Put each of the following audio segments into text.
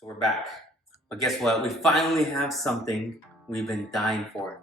So we're back. But guess what? We finally have something we've been dying for.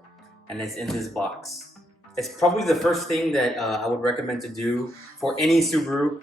And it's in this box. It's probably the first thing that I would recommend to do for any Subaru.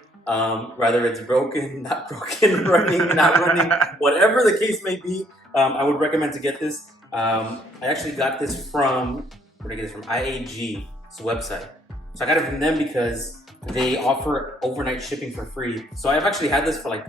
Whether it's broken, not broken, running, not running, whatever the case may be, I would recommend to get this. I actually got this from, where did I get this from? IAG's website. So I got it from them because they offer overnight shipping for free. So I've actually had this for like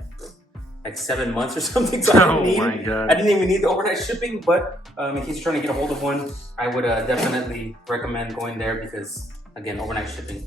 7 months or something. So I didn't even need the overnight shipping. But in case you're trying to get a hold of one, I would definitely recommend going there because, again, overnight shipping.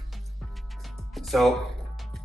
So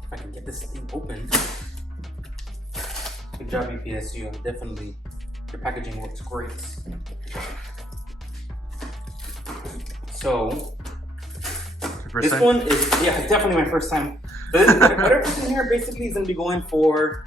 if I can get this thing open. Good job, UPSU. Definitely, your packaging looks great. So this one is, yeah, definitely my first time. Whatever's in here basically is gonna be going for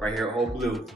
right here, all blue.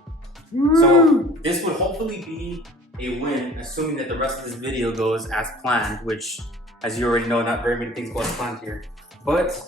So this would hopefully be a win, assuming that the rest of this video goes as planned, which, as you already know, not very many things go as planned here. But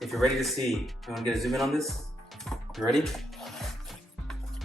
if you're ready to see, you wanna get a zoom in on this? You ready?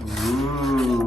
Ooh.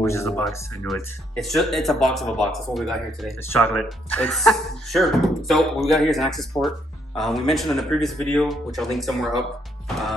Which is a box, I knew it. It's a box of a box. That's what we got here today. It's chocolate. It's sure. So what we got here is an Accessport. We mentioned in the previous video, which I'll link somewhere up.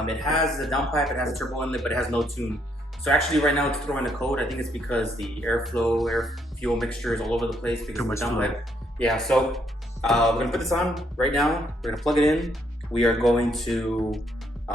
It has a downpipe, it has a turbo inlet, but it has no tune. So actually right now it's throwing a code. I think it's because the airflow, air fuel mixture is all over the place because of the downpipe. Yeah, so we're gonna put this on right now. We're gonna plug it in. We are going to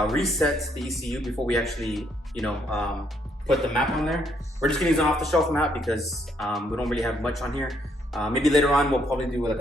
reset the ECU before we actually, put the map on there. We're just gonna use an off-the-shelf map because we don't really have much on here. Maybe later on we'll probably do like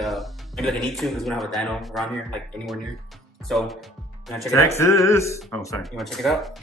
maybe an E-tune because we don't have a dyno around here, like anywhere near. So you wanna check Texas. it out? Oh, sorry. You wanna check it out?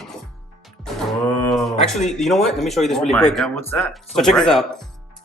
Whoa. Actually, you know what? Let me show you this really quick. God, what's that? So check this out.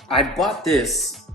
I bought this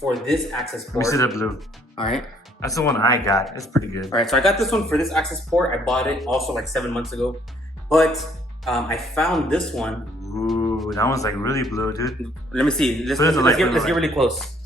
for this Accessport. Let me see the blue. All right. That's the one I got. It's pretty good. All right, so I got this one for this Accessport. I bought it also like 7 months ago, but I found this one. Ooh, that one's like really blue, dude. Let me see. Let's get really close.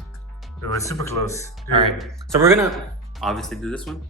It was super close. Dude. All right, so we're gonna obviously do this one.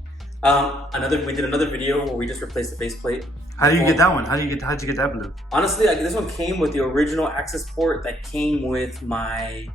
We did another video where we just replaced the base plate. How do you get that one? How'd you get that blue? Honestly, this one came with the original Accessport that came with my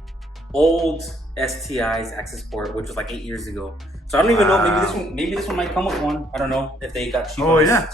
old STi's Accessport, which was like 8 years ago. So I don't even know. Maybe this one might come with one. I don't know if they got cheap. Oh yeah.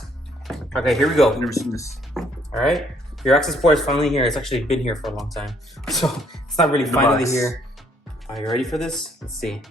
Okay, here we go. I've never seen this. All right, your Accessport is finally here. It's actually been here for a long time, so it's not really finally here. Are you ready for this? Let's see.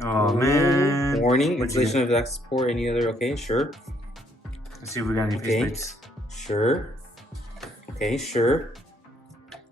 Oh man. Warning, installation of the Accessport, any other, okay, sure. Let's see if we got any faceplates. Sure. Okay, sure.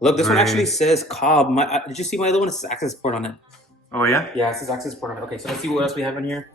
Look, this one actually says Cobb. Did you see my other one? It says Accessport on it. Oh yeah? Yeah, it says Accessport on it. Okay, so let's see what else we have in here.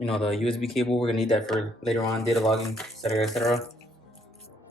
The USB cable, we're gonna need that for later on, data logging, etc., etc.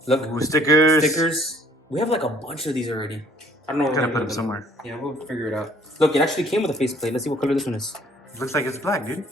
Look, ooh, stickers. Stickers. We have like a bunch of these already. I don't know. We're gonna put them somewhere. Yeah, we'll figure it out. Look, it actually came with a faceplate. Let's see what color this one is. Looks like it's black, dude.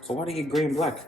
So why do you get gray and black?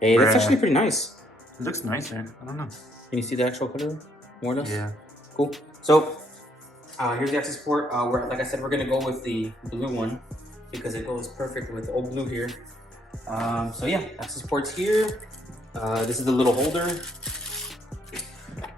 Hey, that's actually pretty nice. It looks nice, man. I don't know. Can you see the actual color, more or less? Yeah. Cool. So here's the Accessport. Like I said, we're gonna go with the blue one because it goes perfect with old blue here. So yeah, Accessport's here. This is the little holder.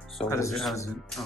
So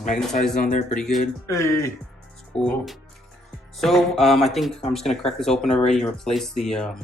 magnetized on there, pretty good. Hey, it's cool. So I think I'm just gonna crack this open already and replace the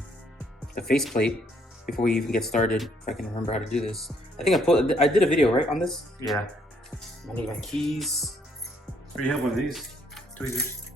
faceplate before we even get started. If I can remember how to do this. I think I did a video right on this. Yeah. I need my keys. What do you have one of these? Tweezers.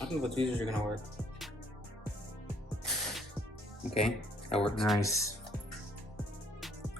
I think the tweezers are gonna work. Okay, that worked. Nice.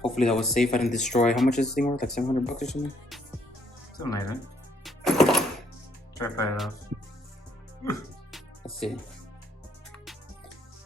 Hopefully that was safe. I didn't destroy. How much is this thing worth? Like $700 or something? Something like that. Try to pry it off. Let's see.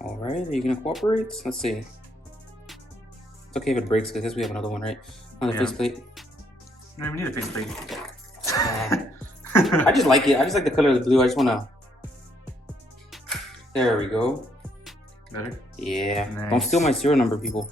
All right, are you gonna cooperate? Let's see. It's okay if it breaks because I guess we have another one, right? Another faceplate. You don't even need a faceplate. I just like it. I just like the color of the blue. I just wanna. There we go. Better? Yeah. Nice. Don't steal my serial number, people.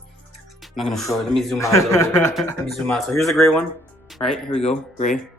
I'm not gonna show it. Let me zoom out a little bit. Let me zoom out. So here's the gray one. All right, here we go. Gray.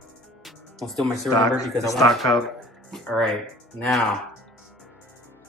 Don't steal my serial number because I want. Stock cup. All right, now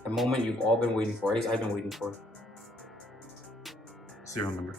the moment you've all been waiting for. At least I've been waiting for. serial number.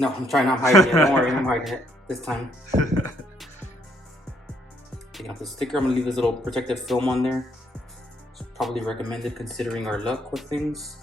No, I'm trying not to hide it. Don't worry, I'm hiding it this time. Taking off the sticker, I'm gonna leave this little protective film on there. It's probably recommended considering our luck with things.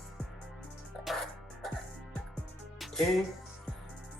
Okay.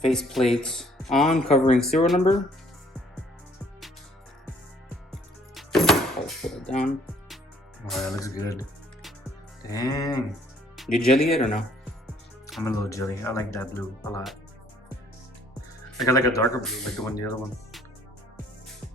Faceplate on, covering serial number. I'll put it down. Oh, that looks good. Dang. You jelly it or no? I'm a little jelly. I like that blue a lot. Like I like a darker blue, like the other one.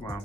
Wow.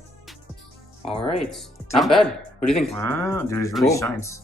All right. Not bad. What do you think? Wow, dude, it really Cool. shines.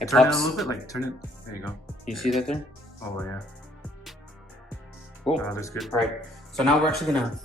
It Turn pops. it a little bit, like turn it. There you go. You see that there? Oh yeah. Cool. That looks good. All right. So now we're actually gonna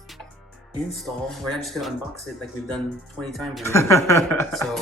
install. We're not just gonna unbox it like we've done 20 times already. So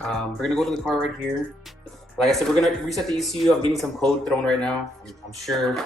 we're gonna go to the car right here. Like I said, we're gonna reset the ECU. I'm getting some code thrown right now. I'm sure,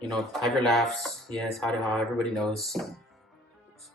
you know, have your laughs. Yes, how to how everybody knows.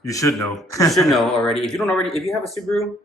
You should know. You should know already. If you don't already, if you have a Subaru,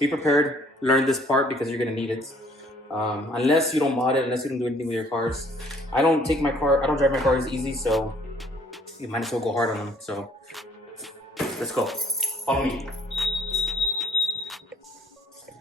be prepared. Learn this part because you're gonna need it. Unless you don't mod it, unless you don't do anything with your cars. I don't drive my cars easy, so you might as well go hard on them. So let's go. Follow me.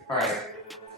All right.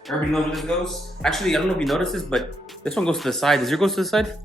Everybody knows where this goes? Actually, I don't know if you noticed this, but this one goes to the side. Does yours go to the side?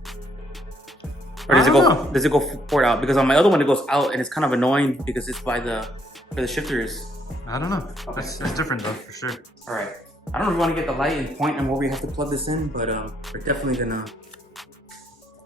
Or does it go forward out? Because on my other one, it goes out, and it's kind of annoying because it's by where the shifter is. I don't know. Okay. That's different though, for sure. All right. I don't really want to get the light and point on where we have to plug this in, but we're definitely gonna.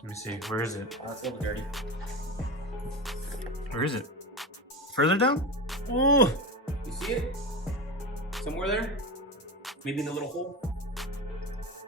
Let me see. Where is it? Oh, it's a little dirty. Where is it? Further down? Oh. You see it? Somewhere there? Maybe in the little hole?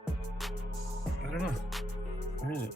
I don't know. Where is it?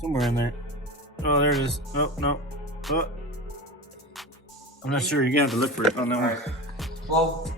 Somewhere in there. Oh, there it is. Oh, no. Oh. I'm not sure. You're gonna have to look for it on that All one. right. Well,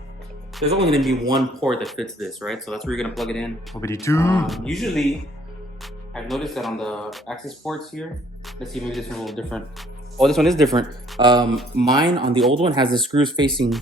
there's only gonna be one port that fits this, right? So that's where you're gonna plug it in. OBD2. Usually, I've noticed that on the Accessports here. Let's see, maybe this one's a little different. Oh, this one is different. Mine on the old one has the screws facing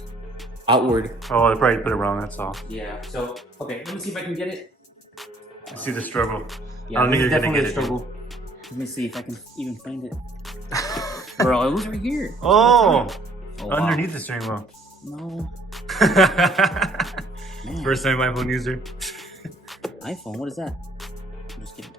outward. Oh, they probably put it wrong. That's all. Yeah. So okay, let me see if I can get it. I see the struggle. Yeah, I don't think you're gonna definitely get a it. struggle. Let me see if I can even find it. Bro, it was right here. Oh, Oh, wow. underneath the steering wheel. No. Man. First time iPhone user. iPhone, what is that? I'm just kidding.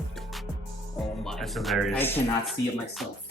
Oh my. That's I hilarious. cannot see it myself.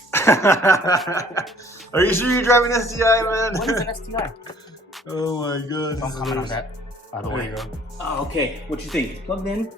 Are you sure you're driving STi, man? What is an STi? Oh my god. Don't comment on that, by the There way. you go. Oh, okay, what you think? Plugged in.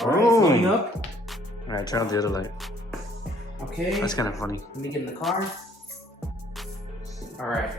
All right, Oh. loading up. Alright, turn on the other light. Okay. That's kind of funny. Let me get in the car. All right.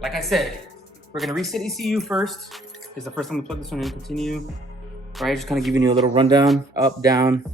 Like I said, we're gonna reset ECU first. This is the first time we plug this one in. Continue. All right, just kind of giving you a little rundown. Up, down,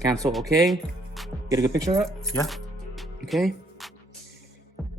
cancel. Okay. Get a good picture of that? Yeah. Okay.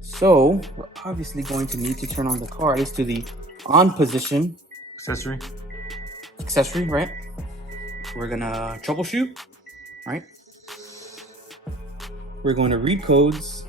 So we're obviously going to need to turn on the car, at least to the on position. Accessory. Accessory, right? We're gonna troubleshoot, right? We're going to read codes.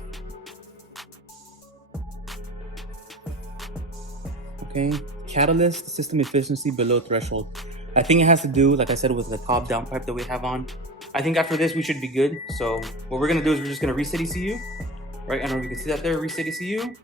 Okay, catalyst system efficiency below threshold. I think it has to do, like I said, with the Cobb downpipe that we have on. I think after this we should be good. So what we're gonna do is we're just gonna reset ECU, right? I don't know if you can see that there. Reset ECU.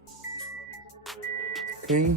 Okay,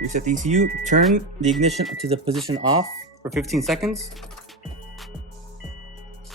reset the ECU. Turn the ignition to the position off for 15 seconds.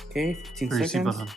Okay, 15 Put your seconds. seatbelt on.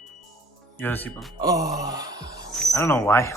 You got a seatbelt. Oh, I don't know why.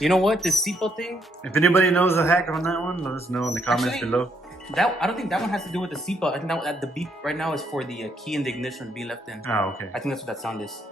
you know what? This seatbelt thing. If anybody knows the hack on that one, let us know in the comments Actually, below. I don't think that one has to do with the seatbelt. I think that the beep right now is for the key and the ignition to be left in. Oh, okay. I think that's what that sound is.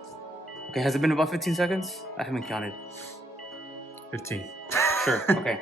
Okay, has it been about 15 seconds? I haven't counted. 15. Sure, okay.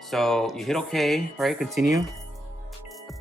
So you hit okay, right? Continue.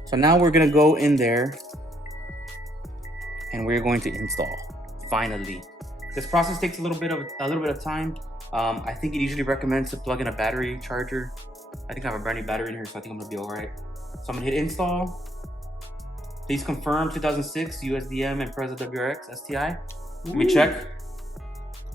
So now we're gonna go in there and we're going to install. Finally. This process takes a little bit of time. I think it usually recommends to plug in a battery charger. I think I have a brand new battery in here, so I think I'm gonna be all right. So I'm gonna hit install. Please confirm 2006 USDM and Preza WRX STi. Let me check.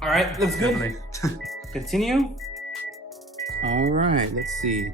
All right, looks good. Definitely. Continue. All right, let's see.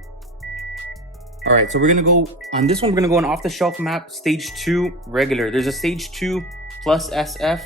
All right, so we're gonna go on this one. We're gonna go on off-the-shelf map, stage 2 regular. There's a stage 2 plus SF.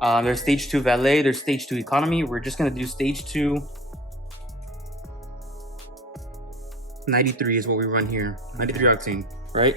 There's stage 2 valet, there's stage 2 economy. We're just gonna do stage 2. 93 is what we run here. 93 octane, right?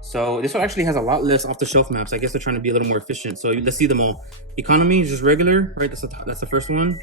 So this one actually has a lot less off-the-shelf maps. I guess they're trying to be a little more efficient. So let's see them all. Economy is just regular, right? That's the first one.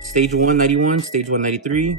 Stage 1, 91. Stage 1, 93.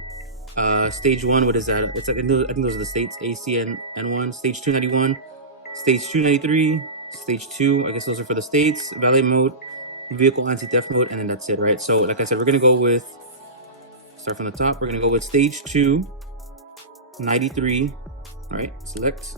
Stage 1, what is that? It's like, I think those are the states, A, C, and N1. Stage 2, 91. Stage 2, 93. Stage 2, I guess those are for the states. Valet mode, vehicle anti-theft mode, and then that's it, right? So like I said, we're gonna go with, start from the top. We're gonna go with stage 2, 93. All right, select.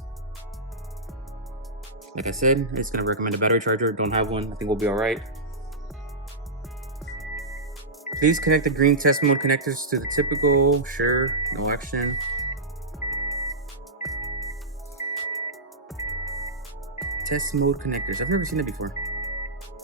Like I said, it's gonna recommend a battery charger. Don't have one, I think we'll be all right. Please connect the green test mode connectors to the typical. Sure, no action. Test mode connectors. I've never seen that before.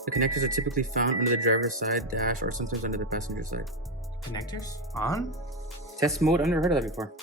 The connectors are typically found under the driver's side dash or sometimes under the passenger side. Connectors on? Test mode, I've never heard of that before.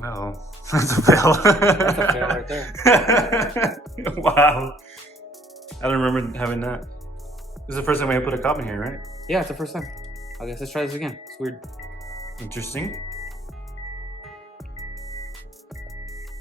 No, that's a fail. That's a fail right there. Wow. I don't remember having that. This is the first time we put a Cobb in here, right? Yeah, it's the first time. I guess let's try this again. It's weird. Interesting.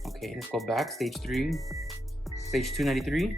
Okay, let's go back. Stage 3. Stage 293.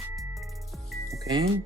Okay.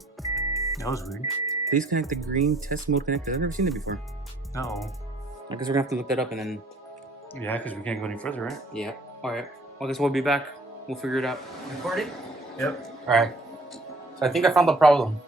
That was weird. Please connect the green test mode connector. I've never seen that before. No. I guess we're gonna have to look that up and then. Yeah, because we can't go any further, right? Yeah. All right. Well, I guess we'll be back. We'll figure it out. Recording? Yep. All right. So I think I found the problem.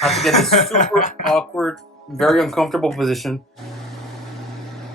How to get this super awkward, very uncomfortable position.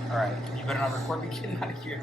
All right. You better not record me getting out of here.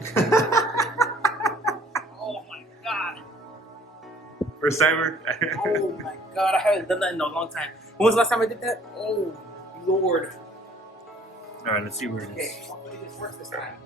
Oh my god. First timer. Oh my god. I haven't done that in a long time. When was the last time I did that? Oh Lord. All right. Let's see where it is. Okay. Hopefully this works this time.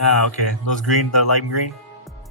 Ah, okay. Those green, the lime green.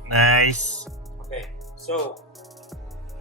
Nice. Okay. So.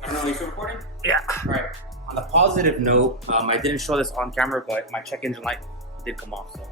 I don't know. Are you still recording? Yeah. All right. On the positive note, I didn't show this on camera, but my check engine light did come off. So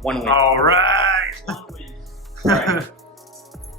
one win. All right. One win. All right.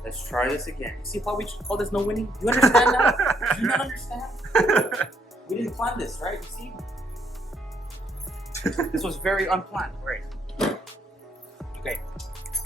Let's try this again. See why we call this no winning? You understand now? Do you not understand? We didn't plan this, right? You see? This was very unplanned. Right. Okay.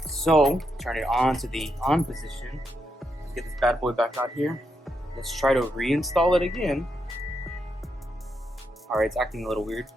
So turn it on to the on position. Let's get this bad boy back out here. Let's try to reinstall it again. All right, it's acting a little weird.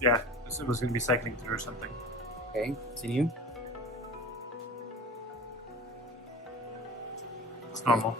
Yeah, this was going to be cycling through or something. Okay, continue. It's normal.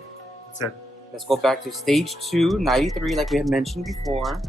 That's it. Let's go back to stage 2, 93, like we had mentioned before.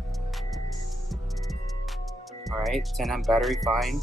All right, 10 amp battery, fine.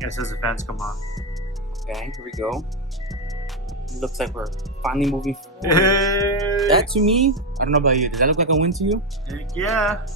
Yeah, it says the fans come on. Okay, here we go. It looks like we're finally moving forward. Hey. That to me, I don't know about you. Does that look like a win to you? Heck yeah.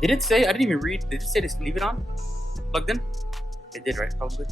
Did it say? I didn't even read. Did it say to leave it on? Plugged in? It did, right? Probably.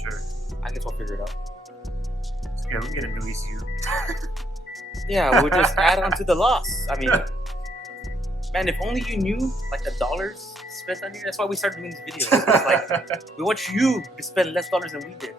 Sure. I guess we'll figure it out. Yeah, we can get a new ECU. Yeah, we'll just add on to the loss. I mean, man, if only you knew like the dollars spent on here. That's why we started doing these videos. It's like we want you to spend less dollars than we did.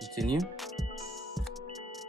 Continue.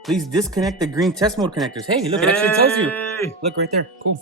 Please disconnect the green test mode connectors. Hey, look, it actually tells you. Look right there. Cool.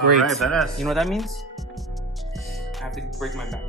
Great. All right, badass. You know what that means? I have to break my back.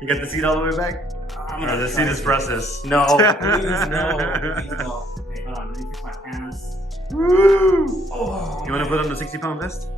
You got the seat all the way back? Or the seat is process. No, please no. Please no. Okay, hold on. Let me fix my pants. Woo! Oh, You want to put on the 60-pound vest?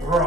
bro.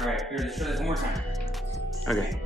Alright, here, let's try this one more time. Okay.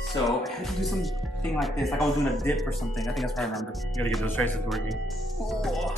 So, I had to do something like this, like I was doing a dip or something. I think that's what I remember. You gotta get those traces working. Oh.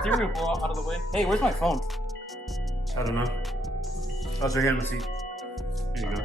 Steering wheel out of the way. Hey, where's my phone? I don't know. Oh, it's right here in the seat. There you go.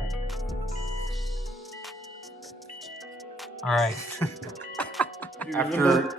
Alright.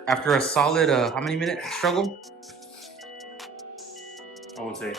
After a solid, how many minute struggle? I won't say.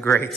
Great.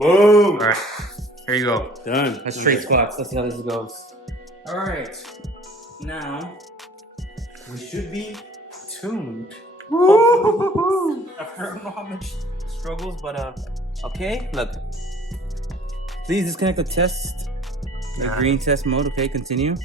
Boom! Alright. Here you go. Done. Let's trade spots. Let's see how this goes. Alright. Now, we should be tuned. Hopefully, after I don't know how much struggles, but okay. Look, please disconnect the test. The green test mode. Okay, continue.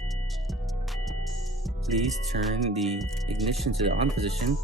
Please turn the ignition to the on position.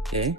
Okay.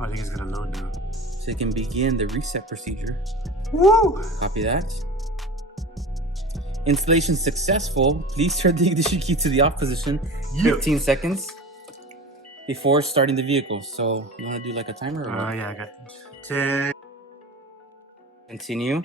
I think it's gonna load now. So you can begin the reset procedure. Woo! Copy that. Installation successful. Please turn the ignition key to the off position. 15 seconds before starting the vehicle. So you want to do like a timer? Or what? Yeah, I got 10. Continue.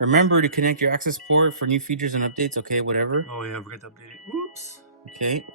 Remember to connect your Accessport for new features and updates. Okay, whatever. Oh yeah, forget to update it. Oops. Okay.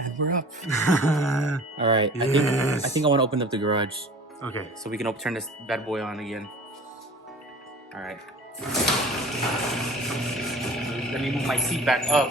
And we're up. All right. Yes. I think I want to open up the garage Okay. so we can turn this bad boy on again. All right. Let me move my seat back up.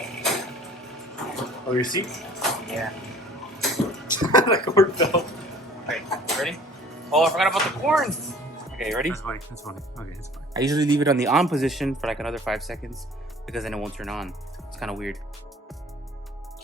Oh, your seat? Yeah. The cord fell. All right. Ready? Oh, I forgot about the corns. Okay, ready? That's funny. That's funny. Okay, that's fine. I usually leave it on the on position for like another 5 seconds because then it won't turn on. It's kind of weird.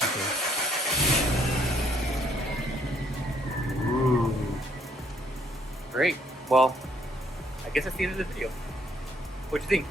Okay. Ooh. Great. Well, I guess that's the end of the video. What do you think?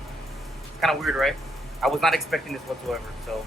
It's kind of weird, right? I was not expecting this whatsoever. So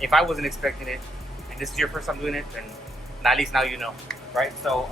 if I wasn't expecting it, and this is your first time doing it, then at least now you know, right? So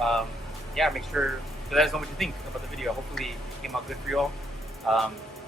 yeah, make sure to let us know what you think about the video. Hopefully it came out good for you all.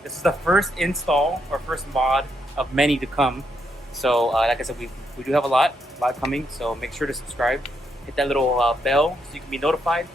This is the first install or first mod of many to come. So like I said, we do have a lot coming. So make sure to subscribe, hit that little bell so you can be notified.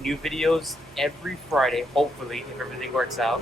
New videos every Friday, hopefully, if everything works out.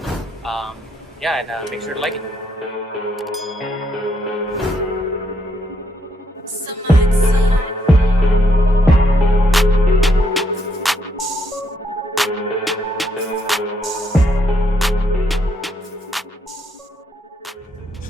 Yeah, and make sure to like it.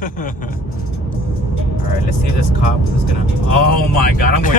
All right, let's see if this Cobb is gonna. Oh my God, I'm going.